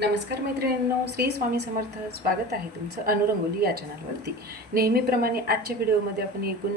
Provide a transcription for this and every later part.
नमस्कार मैत्रिणींनो, श्री स्वामी समर्थ. स्वागत आहे तुमचं अनुरंगोली या चॅनलवरती. नेहमीप्रमाणे आजच्या व्हिडिओमध्ये आपण एकूण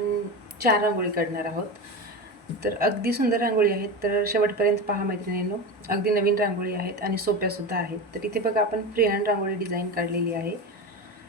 4 रांगोळी काढणार आहोत. तर अगदी सुंदर रांगोळी आहेत, तर शेवटपर्यंत पहा मैत्रिणींनो. अगदी नवीन रांगोळी आहेत आणि सोप्यासुद्धा आहेत. तर इथे बघा, आपण फ्री हँड रांगोळी डिझाईन काढलेली आहे.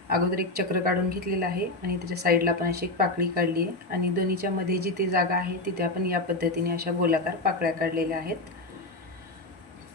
अगोदर एक चक्र काढून घेतलेलं आहे आणि त्याच्या साईडला पण अशी एक पाकळी काढली आहे आणि दोन्हीच्या मध्ये जिथे जागा आहे तिथे आपण या पद्धतीने अशा गोलाकार पाकळ्या काढलेल्या आहेत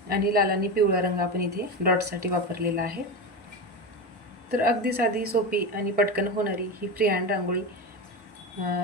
आणि लाल आणि पिवळा रंग आपण इथे डॉटसाठी वापरलेला आहे. तर अगदी साधी, सोपी आणि पटकन होणारी ही फ्री हँड रांगोळी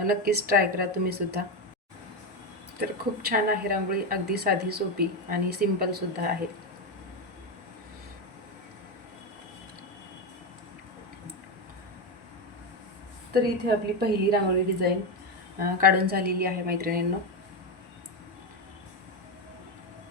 नक्कीच ट्राय करा तुम्ही सुद्धा. तर खूप छान आहे रांगोळी, अगदी साधी, सोपी आणि सिंपल सुद्धा आहे. तर इथे आपली पहिली रांगोळी डिझाईन काढून झालेली आहे मैत्रिणींनो.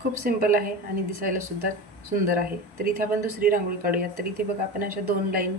खूप सिंपल आहे आणि दिसायला सुद्धा सुंदर आहे. तर इथे आपण दुसरी रांगोळी काढूयात. तर इथे बघा, आपण अशा 2 लाईन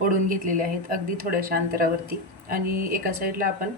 ओढून घेतलेल्या आहेत अगदी थोड्याशा अंतरावरती आणि एका साईडला आपण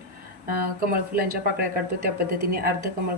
कमळ फुलांच्या पाकळ्या काढतो त्या पद्धतीने अर्ध कमळ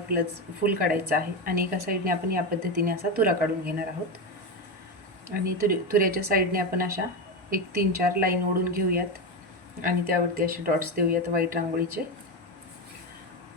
फूल काढायचं आहे आणि एका साईडने आपण या पद्धतीने असा तुरा काढून घेणार आहोत आणि तुऱ्याच्या साईडने आपण अशा 1-3-4 लाईन ओढून घेऊयात आणि त्यावरती असे डॉट्स देऊयात व्हाईट रांगोळीचे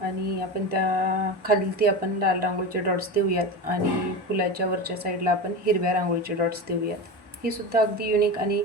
आणि आपण त्या खाली आपण लाल रांगोळीचे डॉट्स देऊयात आणि फुलाच्या वरच्या साईडला आपण हिरव्या रांगोळीचे डॉट्स देऊयात. ही सुद्धा अगदी युनिक आणि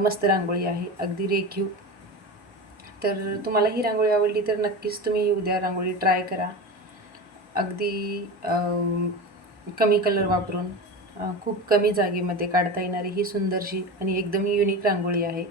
मस्त रांगोळी आहे, अगदी रेखीव. तर तुम्हाला ही रांगोळी आवडली तर नक्कीच तुम्ही उद्या रांगोळी ट्राय करा. अगदी कमी कलर वापरून खूप कमी जागेमध्ये काढता येणारी ही सुंदरशी आणि एकदम युनिक रांगोळी आहे.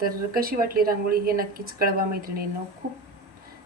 तर कशी वाटली रांगोळी हे नक्कीच कळवा मैत्रिणींनो. खूप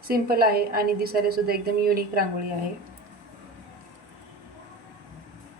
सिंपल आहे आणि दिसायला सुद्धा एकदम युनिक रांगोळी आहे.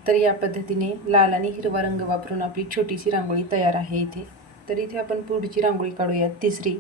तर या पद्धतीने लाल आणि हिरवा रंग वापरून आपली छोटीशी रांगोळी तयार आहे इथे. तर इथे आपण पुढची रांगोळी काढूयात, तिसरी.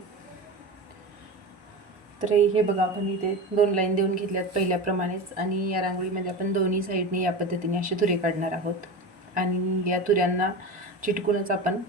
तर हे बघा, आपण इथे 2 लाईन देऊन घेतल्यात पहिल्याप्रमाणेच आणि या रांगोळीमध्ये आपण दोन्ही साईडने या पद्धतीने असे तुरे काढणार आहोत आणि या तुऱ्यांना चिटकूनच आपण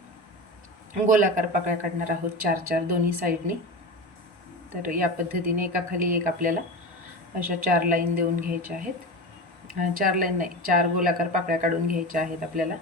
गोलाकार पाकळ्या काढणार आहोत 4-4 दोन्ही साईडने. तर या पद्धतीने एकाखाली एक आपल्याला अशा 4 लाईन देऊन घ्यायच्या आहेत. 4 लाईन नाही, 4 गोलाकार पाकळ्या काढून घ्यायच्या आहेत आपल्याला.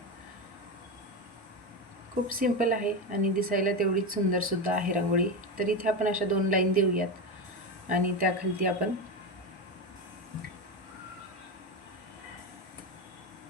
खूप सिंपल आहे आणि दिसायला तेवढीच सुंदरसुद्धा आहे रांगोळी. तर इथे आपण अशा 2 लाईन देऊयात आणि त्याखाली आपण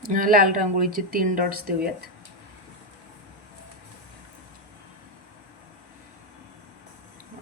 लाल रांगोळीचे 3 डॉट्स देऊयात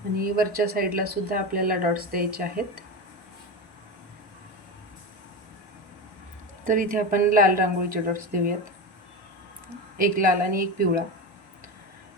आणि वरच्या साईडला सुद्धा आपल्याला डॉट्स द्यायचे आहेत. तर इथे आपण लाल रांगोळीचे डॉट्स देऊयात, एक लाल आणि एक पिवळा.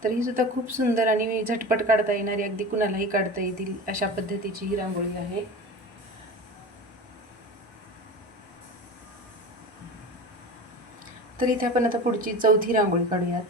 तर ही सुद्धा खूप सुंदर आणि झटपट काढता येणारी, अगदी कुणालाही काढता येतील अशा पद्धतीची ही रांगोळी आहे. तर इथे आपण आता पुढची चौथी रांगोळी काढूयात.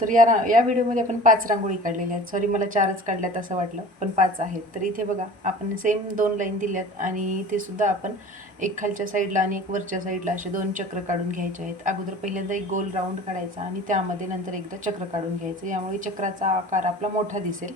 तर या व्हिडिओमध्ये आपण 5 रांगोळी काढलेल्या आहेत. सॉरी, मला 4च काढल्यात असं वाटलं, पण 5 आहेत. तर इथे बघा, आपण सेम 2 लाईन दिल्यात आणि इथे सुद्धा आपण एक खालच्या साईडला आणि एक वरच्या साईडला असे 2 चक्र काढून घ्यायचे आहेत. अगोदर पहिल्यांदा एक गोल राऊंड काढायचा आणि त्यामध्ये नंतर एकदा चक्र काढून घ्यायचं. यामुळे चक्राचा आकार आपला मोठा दिसेल.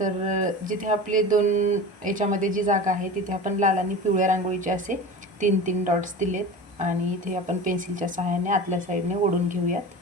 तर जिथे आपले 2 याच्यामध्ये जी जागा आहे तिथे आपण लाल आणि पिवळ्या रांगोळीचे असे 3-3 डॉट्स दिलेत आणि इथे आपण पेन्सिलच्या सहाय्याने आतल्या साईडने ओढून घेऊयात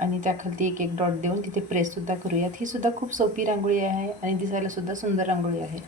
आणि त्याखाली एक डॉट देऊन तिथे प्रेससुद्धा करूयात. ही सुद्धा खूप सोपी रांगोळी आहे आणि दिसायला सुद्धा सुंदर रांगोळी आहे.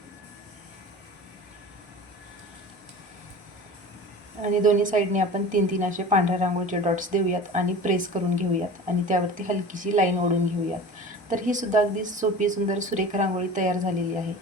आणि दोन्ही साईडने आपण 3-3 असे पांढऱ्या रांगोळीचे डॉट्स देऊयात आणि प्रेस करून घेऊयात आणि त्यावरती हलकीशी लाईन ओढून घेऊयात. तर ही सुद्धा अगदी सोपी, सुंदर, सुरेख रांगोळी तयार झालेली आहे.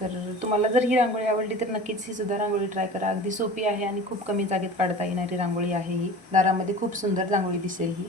तर तुम्हाला जर ही रांगोळी आवडली तर नक्कीच ही सुद्धा रांगोळी ट्राय करा. अगदी सोपी आहे आणि खूप कमी जागेत काढता येणारी रांगोळी आहे ही. दारामध्ये खूप सुंदर रांगोळी दिसेल ही.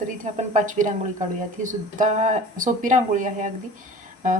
तर इथे आपण 5वी रांगोळी काढूयात. ही सुद्धा सोपी रांगोळी आहे, अगदी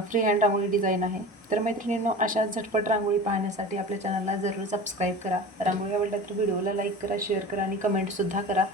फ्री हँड रांगोळी डिझाईन आहे. तर मैत्रिणींनो, अशा झटपट रांगोळी पाहण्यासाठी आपल्या चॅनलला जरूर सबस्क्राईब करा. रांगोळी आवडल्या तर व्हिडिओला लाईक करा, शेअर करा आणि कमेंटसुद्धा करा.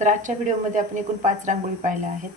तर आजच्या व्हिडिओमध्ये आपण एकूण 5 रांगोळी पाहिल्या आहेत.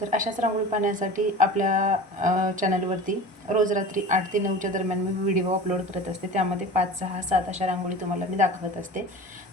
तर अशाच रांगोळी पाहण्यासाठी आपल्या चॅनलवरती रोज रात्री 8 ते 9च्या दरम्यान मी व्हिडिओ अपलोड करत असते. त्यामध्ये 5, 6, 7 अशा रांगोळी तुम्हाला मी दाखवत असते.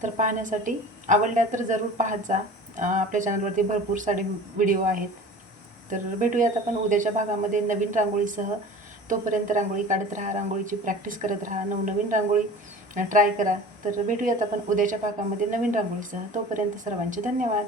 तर पाहण्यासाठी आवडल्या तर जरूर पाहत जा. आपल्या चॅनलवरती भरपूर सारे व्हिडिओ आहेत. तर भेटूयात आपण उद्याच्या भागामध्ये नवीन रांगोळीसह. तोपर्यंत रांगोळी काढत राहा, रांगोळीची प्रॅक्टिस करत राहा, नवनवीन रांगोळी ट्राय करा. तर भेटूयात आपण उद्याच्या पाकामध्ये नवीन रांगोळीसह. तोपर्यंत सर्वांचे धन्यवाद.